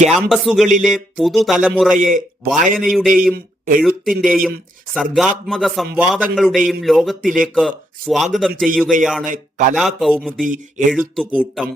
ക്യാമ്പസുകളിലെ പുതുതലമുറയെ വായനയുടെയും എഴുത്തിന്റെയും സർഗാത്മക സംവാദങ്ങളുടെയും ലോകത്തിലേക്ക് സ്വാഗതം ചെയ്യുകയാണ് കലാകൗമുദി എഴുത്തുകൂട്ടം.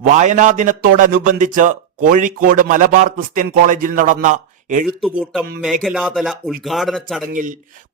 വായനാ ദിനത്തോടനുബന്ധിച്ച് കോഴിക്കോട് മലബാർ ക്രിസ്ത്യൻ കോളേജിൽ നടന്ന എഴുത്തുകൂട്ടം മേഖലാതല ഉദ്ഘാടന ചടങ്ങിൽ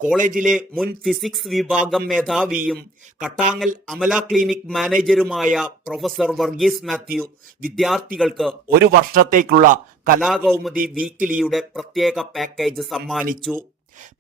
കോളേജിലെ മുൻ ഫിസിക്സ് വിഭാഗം മേധാവിയും കട്ടാങ്ങൽ അമല ക്ലിനിക് മാനേജരുമായ പ്രൊഫസർ വർഗീസ് മാത്യു വിദ്യാർത്ഥികൾക്ക് ഒരു വർഷത്തേക്കുള്ള കലാകൗമുദി വീക്കിലിയുടെ പ്രത്യേക പാക്കേജ് സമ്മാനിച്ചു.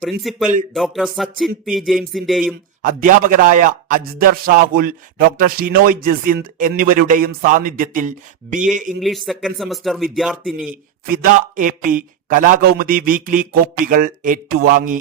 പ്രിൻസിപ്പൽ ഡോക്ടർ സച്ചിൻ പി ജെയിംസിന്റെയും അധ്യാപകരായ അജ്ദർ ഷാഹുൽ, ഡോക്ടർ ഷിനോയ് ജസിന്ത് എന്നിവരുടെയും സാന്നിധ്യത്തിൽ BA ഇംഗ്ലീഷ് സെക്കൻഡ് സെമസ്റ്റർ വിദ്യാർത്ഥിനി ഫിദ AP കലാകൗമുദി വീക്ക്ലി കോപ്പികൾ ഏറ്റുവാങ്ങി.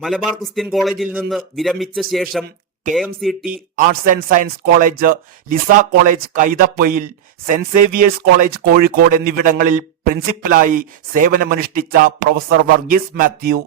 മലബാർ ക്രിസ്ത്യൻ കോളേജിൽ നിന്ന് വിരമിച്ച ശേഷം KMCT arts and science college, Lisa college Kaithapoyil, saint Xavier's college Kozhikode എന്നിവിടങ്ങളിൽ പ്രിൻസിപ്പലായി സേവനമനുഷ്ഠിച്ച പ്രൊഫസർ വർഗീസ് മാത്യു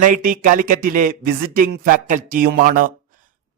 NIT കാലിക്കറ്റിലെ വിസിറ്റിംഗ് ഫാക്കൽറ്റിയുമാണ്.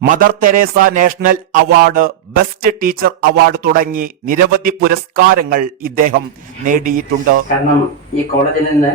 Mother Teresa national award, best teacher award തുടങ്ങി നിരവധി പുരസ്കാരങ്ങൾ ഇദ്ദേഹം നേടിയിട്ടുണ്ട്. കാരണം ഈ കോളേജിൽ നിന്ന്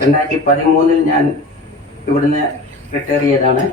2013 ഞാൻ ഇവിടുന്ന് റിട്ടയർ ചെയ്തതാണ്.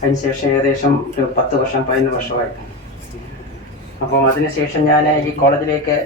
അതിനുശേഷം ഏകദേശം ഒരു 10 വർഷം 11 വർഷമായി. അപ്പോൾ അതിനുശേഷം ഞാൻ ഈ കോളേജിലേക്ക്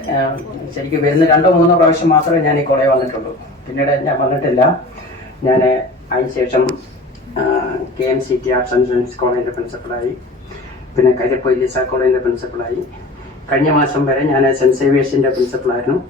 ശരിക്കും വരുന്ന 2-3 പ്രാവശ്യം മാത്രമേ ഞാൻ ഈ കോളേജ് വന്നിട്ടുള്ളൂ. പിന്നീട് ഞാൻ വന്നിട്ടില്ല. ഞാൻ അതിനുശേഷം KMCT ആർട്സ് ആൻഡ് സയൻസ് കോളേജിൻ്റെ പ്രിൻസിപ്പളായി, പിന്നെ കൈതപ്പൊയിൽ ലിസ കോളേജിൻ്റെ പ്രിൻസിപ്പളായി. കഴിഞ്ഞ മാസം വരെ ഞാൻ സെൻറ്റ് സേവിയേഴ്സിൻ്റെ പ്രിൻസിപ്പളായിരുന്നു.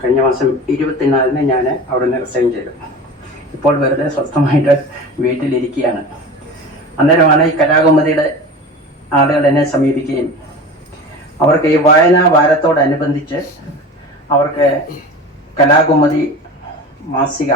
കഴിഞ്ഞ മാസം 24-ന് ഞാൻ അവിടെ നിന്ന് റിസൈൻ ചെയ്തു. ഇപ്പോൾ വെറുതെ സ്വസ്ഥമായിട്ട് വീട്ടിലിരിക്കുകയാണ്. അന്നേരമാണ് ഈ കലാകൗമുദിയുടെ ആളുകൾ എന്നെ സമീപിക്കുകയും അവർക്ക് ഈ വായനാ വാരത്തോടനുബന്ധിച്ച് അവർക്ക് കലാകൗമുദി മാസിക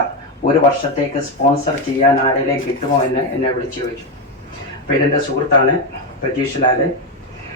ഒരു വർഷത്തേക്ക് സ്പോൺസർ ചെയ്യാൻ ആരെങ്കിലും കിട്ടുമോ എന്ന് എന്നെ വിളിച്ചു ചോദിച്ചു. അപ്പോൾ ഇതെൻ്റെ സുഹൃത്താണ് പ്രജീഷ് ലാല്.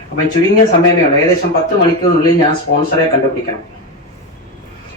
അപ്പം ചുരുങ്ങിയ സമയമേ ഉള്ളൂ, ഏകദേശം 10 മണിക്കൂറിനുള്ളിൽ ഞാൻ സ്പോൺസറെ കണ്ടുപിടിക്കണം.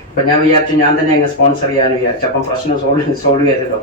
അപ്പം ഞാൻ വിചാരിച്ചു ഞാൻ തന്നെ അങ്ങ് സ്പോൺസർ ചെയ്യാമെന്ന് വിചാരിച്ചു. അപ്പം പ്രശ്നം സോൾവ് ചെയ്തല്ലോ.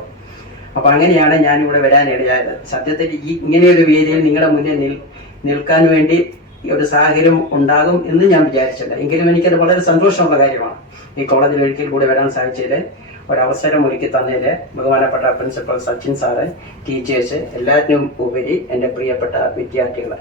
അപ്പം അങ്ങനെയാണ് ഞാനിവിടെ വരാനിടയായത്. സത്യത്തിൽ ഇങ്ങനെയൊരു വേദിയിൽ നിങ്ങളുടെ മുന്നിൽ നിൽക്കാൻ വേണ്ടി ഒരു സാഹചര്യം ഉണ്ടാകും എന്ന് ഞാൻ വിചാരിച്ചില്ല. എങ്കിലും എനിക്കത് വളരെ സന്തോഷമുള്ള കാര്യമാണ്. ഈ കോളേജിൽ ഒരിക്കൽ കൂടി വരാൻ സാധിച്ചതിൽ, ഒരവസരം ഒരുക്കി തന്നതിൽ ബഹുമാനപ്പെട്ട പ്രിൻസിപ്പൽ സച്ചിൻ സാറ്, ടീച്ചേഴ്സ്, എല്ലാറ്റിനും ഉപരി എൻ്റെ പ്രിയപ്പെട്ട വിദ്യാർത്ഥികൾ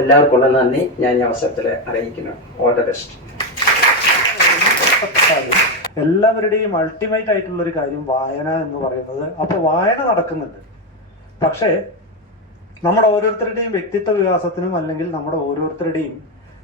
എല്ലാവർക്കുള്ള നന്ദി ഞാൻ ഈ അവസരത്തിൽ അറിയിക്കുന്നു. All the best. എല്ലാവരുടെയും അൾട്ടിമേറ്റ് ആയിട്ടുള്ള ഒരു കാര്യം വായന എന്ന് പറയുന്നത്. അപ്പൊ വായന നടക്കുന്നുണ്ട്, പക്ഷേ നമ്മുടെ ഓരോരുത്തരുടെയും വ്യക്തിത്വ വികാസത്തിനും അല്ലെങ്കിൽ നമ്മുടെ ഓരോരുത്തരുടെയും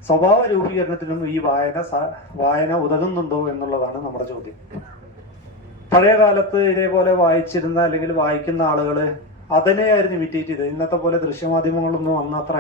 സ്വഭാവ രൂപീകരണത്തിനും ഈ വായന ഉതകുന്നുണ്ടോ എന്നുള്ളതാണ് നമ്മുടെ ചോദ്യം. പഴയ കാലത്ത് ഇതേപോലെ വായിച്ചിരുന്ന അല്ലെങ്കിൽ വായിക്കുന്ന ആളുകള് അതിനെയായിരുന്നു ഇമിറ്റേറ്റ് ചെയ്തത്. ഇന്നത്തെ പോലെ ദൃശ്യമാധ്യമങ്ങളൊന്നും അന്ന് അത്ര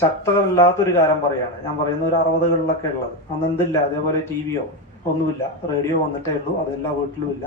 ശക്തമല്ലാത്തൊരു കാലം പറയാണ്. ഞാൻ പറയുന്ന ഒരു 60കളിലൊക്കെ ഉള്ളത്. അന്ന് എന്തില്ല, അതേപോലെ TVയോ ഒന്നുമില്ല, റേഡിയോ വന്നിട്ടേ ഉള്ളൂ, അതെല്ലാ വീട്ടിലും ഇല്ല.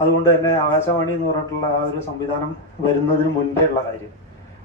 അതുകൊണ്ട് തന്നെ ആകാശവാണി എന്ന് പറഞ്ഞിട്ടുള്ള ആ ഒരു സംവിധാനം വരുന്നതിന് മുൻപേ ഉള്ള കാര്യം.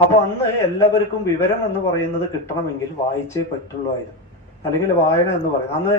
അപ്പൊ അന്ന് എല്ലാവർക്കും വിവരം എന്ന് പറയുന്നത് കിട്ടണമെങ്കിൽ വായിച്ചേ പറ്റുള്ളായിരുന്നു, അല്ലെങ്കിൽ വായന എന്ന് പറയുന്നത്. അന്ന്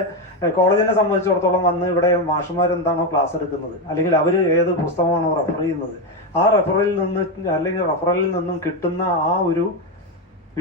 കോളേജിനെ സംബന്ധിച്ചിടത്തോളം അന്ന് ഇവിടെ മാഷന്മാർ എന്താണോ ക്ലാസ് എടുക്കുന്നത്, അല്ലെങ്കിൽ അവർ ഏത് പുസ്തകമാണോ റെഫർ ചെയ്യുന്നത്, ആ റെഫറലിൽ നിന്നും കിട്ടുന്ന ആ ഒരു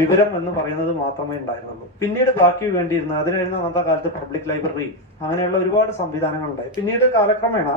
വിവരം എന്ന് പറയുന്നത് മാത്രമേ ഉണ്ടായിരുന്നുള്ളൂ. പിന്നീട് ബാക്കി വേണ്ടിയിരുന്നത് അതിനായിരുന്നു അന്നത്തെ കാലത്ത് പബ്ലിക് ലൈബ്രറി, അങ്ങനെയുള്ള ഒരുപാട് സംവിധാനങ്ങളുണ്ടായി. പിന്നീട് കാലക്രമേണ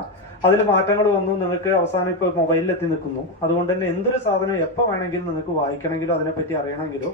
അതിൽ മാറ്റങ്ങൾ വന്നു. നിങ്ങൾക്ക് അവസാനം ഇപ്പോൾ മൊബൈലിൽ എത്തി നിൽക്കുന്നു. അതുകൊണ്ട് തന്നെ എന്തൊരു സാധനം എപ്പോൾ വേണമെങ്കിലും നിങ്ങൾക്ക് വായിക്കണമെങ്കിലോ അതിനെപ്പറ്റി അറിയണമെങ്കിലോ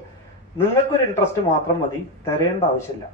നിങ്ങൾക്കൊരു ഇൻട്രസ്റ്റ് മാത്രം മതി, തരേണ്ട ആവശ്യമില്ല.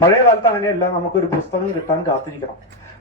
പഴയ കാലത്ത് അങ്ങനെയല്ല, നമുക്കൊരു പുസ്തകം കിട്ടാൻ കാത്തിരിക്കണം.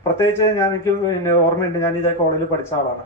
പ്രത്യേകിച്ച് എനിക്ക് ഓർമ്മയുണ്ട്, ഞാൻ ഇതേ കോളേജിൽ പഠിച്ച ആളാണ്.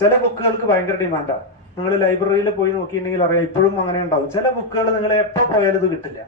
ചില ബുക്കുകൾക്ക് ഭയങ്കര ഡിമാൻഡാണ്. നിങ്ങൾ ലൈബ്രറിയിൽ പോയി നോക്കിയിട്ടുണ്ടെങ്കിൽ അറിയാം, ഇപ്പോഴും അങ്ങനെ ഉണ്ടാവും. ചില ബുക്കുകൾ നിങ്ങൾ എപ്പോൾ പോയാലും ഇത് കിട്ടില്ല.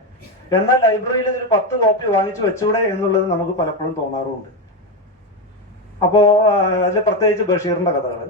എന്നാൽ ലൈബ്രറിയിൽ ഒരു 10 കോപ്പി വാങ്ങിച്ചു വെച്ചൂടെ എന്നുള്ളത് നമുക്ക് പലപ്പോഴും തോന്നാറുമുണ്ട്. അപ്പോ അതിൽ പ്രത്യേകിച്ച് ബഷീറിന്റെ കഥകൾ.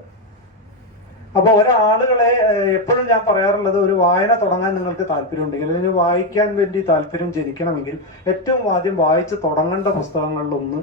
അപ്പോൾ ഒരാളുകളെ എപ്പോഴും ഞാൻ പറയാറുള്ളത്, ഒരു വായന തുടങ്ങാൻ നിങ്ങൾക്ക് താല്പര്യം ഉണ്ടെങ്കിൽ, അല്ലെങ്കിൽ വായിക്കാൻ വേണ്ടി താല്പര്യം ജനിക്കണമെങ്കിൽ ഏറ്റവും ആദ്യം വായിച്ച് തുടങ്ങേണ്ട പുസ്തകങ്ങളിലൊന്ന്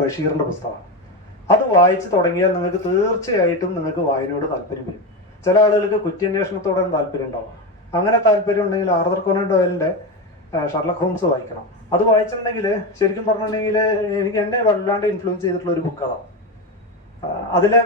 ബഷീറിന്റെ പുസ്തകമാണ്. അത് വായിച്ച് തുടങ്ങിയാൽ നിങ്ങൾക്ക് തീർച്ചയായിട്ടും നിങ്ങൾക്ക് വായനയോട് താല്പര്യം വരും. ചില ആളുകൾക്ക് കുറ്റാന്വേഷണത്തോടെ താല്പര്യം ഉണ്ടാവും. അങ്ങനെ താല്പര്യം ഉണ്ടെങ്കിൽ ആർതർ കോനൻ ഡോയലിന്റെ ഷെർലക് ഹോംസ് വായിക്കണം. അത് വായിച്ചിട്ടുണ്ടെങ്കിൽ ശരിക്കും പറഞ്ഞിട്ടുണ്ടെങ്കിൽ എന്നെ വല്ലാണ്ട് ഇൻഫ്ലുവൻസ് ചെയ്തിട്ടുള്ള ഒരു ബുക്ക് അതാണ്.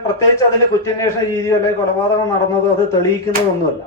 പ്രത്യേകിച്ച് അതിലെ കുറ്റാന്വേഷണ രീതിയോ അല്ലെങ്കിൽ കൊലപാതകം നടന്നതോ അത് തെളിയിക്കുന്നതൊന്നുമല്ല.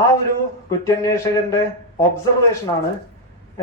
ആ ഒരു കുറ്റാന്വേഷകന്റെ ഒബ്സർവേഷനാണ്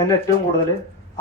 എന്നെ ഏറ്റവും കൂടുതൽ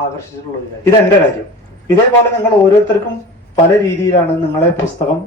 ആകർഷിച്ചിട്ടുള്ള ഒരു കാര്യം. ഇതെന്റെ കാര്യം. ഇതേപോലെ നിങ്ങൾ ഓരോരുത്തർക്കും പല രീതിയിലാണ് നിങ്ങളെ പുസ്തകം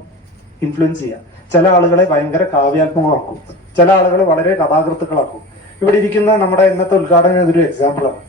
ഇൻഫ്ലുവൻസ് ചെയ്യുക. ചില ആളുകളെ ഭയങ്കര കാവ്യാത്മകമാക്കും, ചില ആളുകളെ വളരെ കഥാകൃത്തുക്കളാക്കും. ഇവിടെ ഇരിക്കുന്ന നമ്മുടെ ഇന്നത്തെ ഉദ്ഘാടനം ഇതൊരു എക്സാമ്പിളാണ്.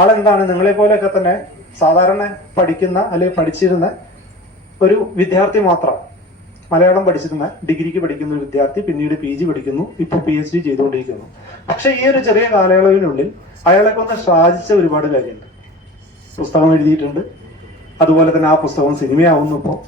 ആളെന്താണ്, നിങ്ങളെ പോലെയൊക്കെ തന്നെ സാധാരണ പഠിക്കുന്ന അല്ലെങ്കിൽ പഠിച്ചിരുന്ന ഒരു വിദ്യാർത്ഥി മാത്രമാണ്. മലയാളം പഠിച്ചിരുന്ന ഡിഗ്രിക്ക് പഠിക്കുന്ന ഒരു വിദ്യാർത്ഥി, പിന്നീട് PG പഠിക്കുന്നു, ഇപ്പൊ PhD ചെയ്തുകൊണ്ടിരിക്കുന്നു. പക്ഷെ ഈ ഒരു ചെറിയ കാലയളവിനുള്ളിൽ അയാളെ കൊണ്ട് സാധിച്ച ഒരുപാട് കാര്യമുണ്ട്. പുസ്തകം എഴുതിയിട്ടുണ്ട്, അതുപോലെ തന്നെ ആ പുസ്തകം സിനിമയാവുന്നു. ഇപ്പോൾ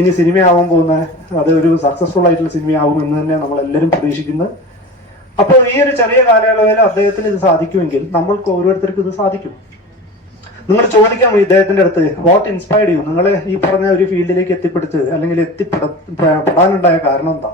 ഇനി സിനിമയാവാൻ പോകുന്ന അത് ഒരു സക്സസ്ഫുൾ ആയിട്ടുള്ള സിനിമയാവും എന്ന് തന്നെ നമ്മളെല്ലാവരും പ്രതീക്ഷിക്കുന്നത്. അപ്പോൾ ഈ ഒരു ചെറിയ കാലയളവിൽ അദ്ദേഹത്തിന് ഇത് സാധിക്കുമെങ്കിൽ നമ്മൾക്ക് ഓരോരുത്തർക്കും ഇത് സാധിക്കും. നിങ്ങൾ ചോദിക്കാം ഇദ്ദേഹത്തിന്റെ അടുത്ത്, വാട്ട് ഇൻസ്പയർഡ് ചെയ്യും, നിങ്ങളെ ഈ പറഞ്ഞ ഒരു ഫീൽഡിലേക്ക് എത്തിപ്പെടുത്തത് അല്ലെങ്കിൽ എത്തിപ്പെടാനുണ്ടായ കാരണം എന്താ?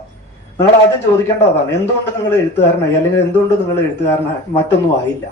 നിങ്ങൾ ആദ്യം ചോദിക്കേണ്ട അതാണ്. എന്തുകൊണ്ട് നിങ്ങൾ എഴുത്തുകാരനായി, അല്ലെങ്കിൽ എന്തുകൊണ്ട് നിങ്ങൾ എഴുത്തുകാരനായി മറ്റൊന്നും ആയില്ല?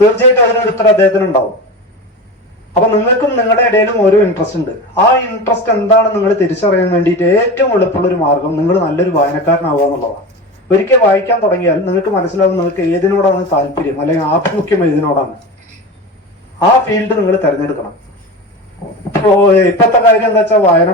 തീർച്ചയായിട്ടും അതിനൊരു ഉത്തരം അദ്ദേഹത്തിന് ഉണ്ടാവും. അപ്പൊ നിങ്ങൾക്കും നിങ്ങളുടെ ഇടയിലും ഓരോ ഇൻട്രസ്റ്റ് ഉണ്ട്. ആ ഇൻട്രസ്റ്റ് എന്താണ് നിങ്ങൾ തിരിച്ചറിയാൻ വേണ്ടിയിട്ട് ഏറ്റവും എളുപ്പമുള്ള ഒരു മാർഗം നിങ്ങൾ നല്ലൊരു വായനക്കാരനാവുക എന്നുള്ളതാണ്. ഒരിക്കൽ വായിക്കാൻ തുടങ്ങിയാൽ നിങ്ങൾക്ക് മനസ്സിലാവും നിങ്ങൾക്ക് ഏതിനോടാണ് താല്പര്യം, അല്ലെങ്കിൽ ആഭിമുഖ്യം ഏതിനോടാണ്. ആ ഫീൽഡ് നിങ്ങൾ തിരഞ്ഞെടുക്കണം. ഇപ്പോഴത്തെ കാര്യം എന്താ വെച്ചാൽ വായന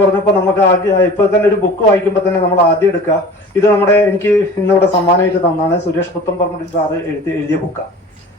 കുറഞ്ഞപ്പോ നമുക്ക് ഇപ്പൊ തന്നെ ഒരു ബുക്ക് വായിക്കുമ്പോ തന്നെ നമ്മൾ ആദ്യം എടുക്കുക, ഇത് എനിക്ക് ഇന്നിവിടെ സമ്മാനമായിട്ട് തന്നാണ് സുരേഷ് പുത്തമ്പറമ്പിൽ സാറ് എഴുതിയ ബുക്കാണ്.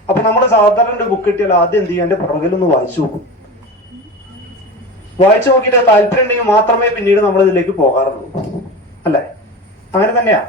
അപ്പൊ നമ്മൾ സാധാരണ ഒരു ബുക്ക് കിട്ടിയാൽ ആദ്യം എന്ത് ചെയ്യാൻ പുറകിലൊന്ന് വായിച്ചു നോക്കും. വായിച്ചു നോക്കിയിട്ട് താല്പര്യം ഉണ്ടെങ്കിൽ മാത്രമേ പിന്നീട് നമ്മൾ ഇതിലേക്ക് പോകാറുള്ളൂ, അല്ലെ? അങ്ങനെ തന്നെയാ.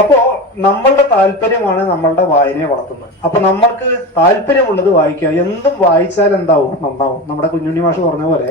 അപ്പോ നമ്മളുടെ താല്പര്യമാണ് നമ്മളുടെ വായനയെ വളർത്തുന്നത്. അപ്പൊ നമ്മൾക്ക് താല്പര്യമുള്ളത് വായിക്കുക. എന്തും വായിച്ചാൽ എന്താവും, നന്നാവും. നമ്മുടെ കുഞ്ഞുണ്ണി മാഷ് പറഞ്ഞ പോലെ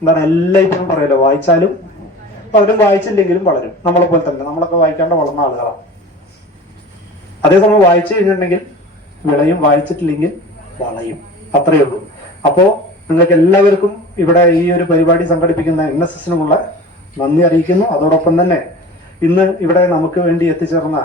എന്താണ്, എല്ലായ്പ്പോഴും പറയല്ലോ, വായിച്ചാലും പലരും വായിച്ചില്ലെങ്കിലും വളരും. നമ്മളെ പോലെ തന്നെ നമ്മളൊക്കെ വായിക്കാണ്ട് വളർന്ന ആളുകളാണ്. അതേസമയം വായിച്ചു കഴിഞ്ഞിട്ടുണ്ടെങ്കിൽ വിളയും, വായിച്ചിട്ടില്ലെങ്കിൽ വളയും. അത്രയേ ഉള്ളൂ. അപ്പോ നിങ്ങൾക്ക് എല്ലാവർക്കും ഇവിടെ ഈ ഒരു പരിപാടി സംഘടിപ്പിക്കുന്ന NSSനുമുള്ള നന്ദി അറിയിക്കുന്നു. അതോടൊപ്പം തന്നെ ഇന്ന് ഇവിടെ നമുക്ക് വേണ്ടി എത്തിച്ചേർന്ന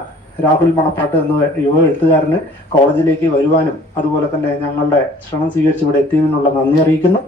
രാഹുൽ മണപ്പാട്ട് എന്ന യുവ എഴുത്തുകാരന് കോളേജിലേക്ക് വരുവാനും അതുപോലെ തന്നെ ഞങ്ങളുടെ ക്ഷണം സ്വീകരിച്ച് ഇവിടെ എത്തിയതിനുള്ള നന്ദി അറിയിക്കുന്നു.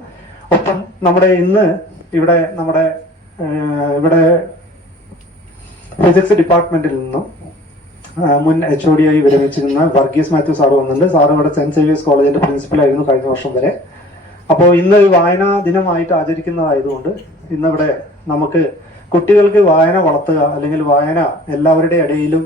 ഒപ്പം ഇന്ന് ഇവിടെ ഫിസിക്സ് ഡിപ്പാർട്ട്മെന്റിൽ നിന്നും മുൻ HOD ആയി വിരമിച്ചിരുന്ന വർഗീസ് മാത്യു സാറ് വന്നിട്ടുണ്ട്. സാറ് ഇവിടെ സെന്റ് സേവിയേഴ്സ് കോളേജിന്റെ പ്രിൻസിപ്പലായിരുന്നു കഴിഞ്ഞ വർഷം വരെ. അപ്പോൾ ഇന്ന് വായനാ ദിനമായിട്ട് ആചരിക്കുന്നതായതുകൊണ്ട് ഇന്നിവിടെ നമുക്ക് കുട്ടികൾക്ക് വായന വളർത്തുക, അല്ലെങ്കിൽ വായന എല്ലാവരുടെ ഇടയിലും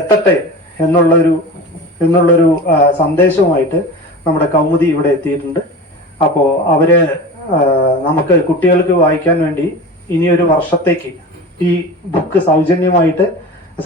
എത്തട്ടെ എന്നുള്ളൊരു സന്ദേശവുമായിട്ട് നമ്മുടെ കൗമുദി ഇവിടെ എത്തിയിട്ടുണ്ട്. അപ്പോൾ നമുക്ക് കുട്ടികൾക്ക് വായിക്കാൻ വേണ്ടി ഇനിയൊരു വർഷത്തേക്ക് ഈ ബുക്ക്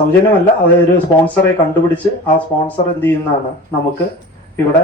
സൗജന്യമല്ല, അതൊരു സ്പോൺസറെ കണ്ടുപിടിച്ച് ആ സ്പോൺസർ എന്ത് ചെയ്യുന്നതാണ് നമുക്ക് ഇവിടെ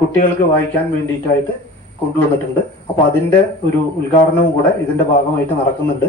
കുട്ടികൾക്ക് വായിക്കാൻ വേണ്ടിയിട്ടായിട്ട് കൊണ്ടുവന്നിട്ടുണ്ട്. അപ്പൊ അതിന്റെ ഒരു ഉദ്ഘാടനവും കൂടെ ഇതിന്റെ ഭാഗമായിട്ട് നടക്കുന്നുണ്ട്.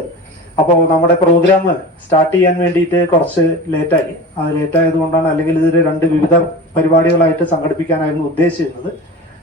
അപ്പോൾ നമ്മുടെ പ്രോഗ്രാം സ്റ്റാർട്ട് ചെയ്യാൻ വേണ്ടിയിട്ട് കുറച്ച് ലേറ്റായി. അത് ലേറ്റായത് കൊണ്ടാണ്, അല്ലെങ്കിൽ ഇതിൽ 2 വിവിധ പരിപാടികളായിട്ട് സംഘടിപ്പിക്കാനായിരുന്നു ഉദ്ദേശിച്ചിരുന്നത്.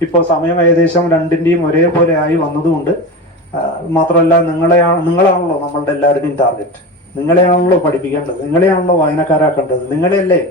ഇപ്പോൾ സമയം ഏകദേശം 2ന്റെയും ഒരേപോലെ ആയി വന്നതുകൊണ്ട്, മാത്രമല്ല നിങ്ങളാണല്ലോ നമ്മളുടെ എല്ലാവരുടെയും ടാർഗറ്റ്. നിങ്ങളെയാണല്ലോ പഠിപ്പിക്കേണ്ടത്, നിങ്ങളെയാണല്ലോ വായനക്കാരാക്കേണ്ടത്, നിങ്ങളെയല്ലേ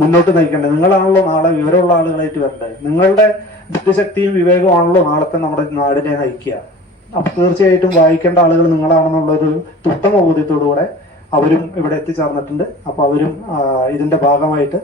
മുന്നോട്ട് നയിക്കേണ്ടത്, നിങ്ങളാണല്ലോ നാളെ വിവരമുള്ള ആളുകളായിട്ട് വരേണ്ടത്. നിങ്ങളുടെ ബുദ്ധിശക്തിയും വിവേകമാണല്ലോ നാളത്തെ നമ്മുടെ നാടിനെ നയിക്കുക. അപ്പൊ തീർച്ചയായിട്ടും വായിക്കേണ്ട ആളുകൾ നിങ്ങളാണെന്നുള്ളൊരു ഉത്തമ ബോധ്യത്തോടുകൂടെ അവരും ഇവിടെ എത്തിച്ചേർന്നിട്ടുണ്ട്. അപ്പൊ അവരും ഇതിന്റെ ഭാഗമായിട്ട്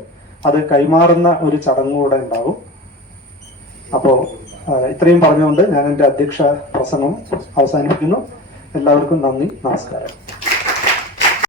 അത് കൈമാറുന്ന ഒരു ചടങ്ങുകൂടെ ഉണ്ടാകും. അപ്പോ ഇത്രയും പറഞ്ഞുകൊണ്ട് ഞാൻ എന്റെ അധ്യക്ഷ പ്രസംഗം അവസാനിപ്പിക്കുന്നു. എല്ലാവർക്കും നന്ദി, നമസ്കാരം.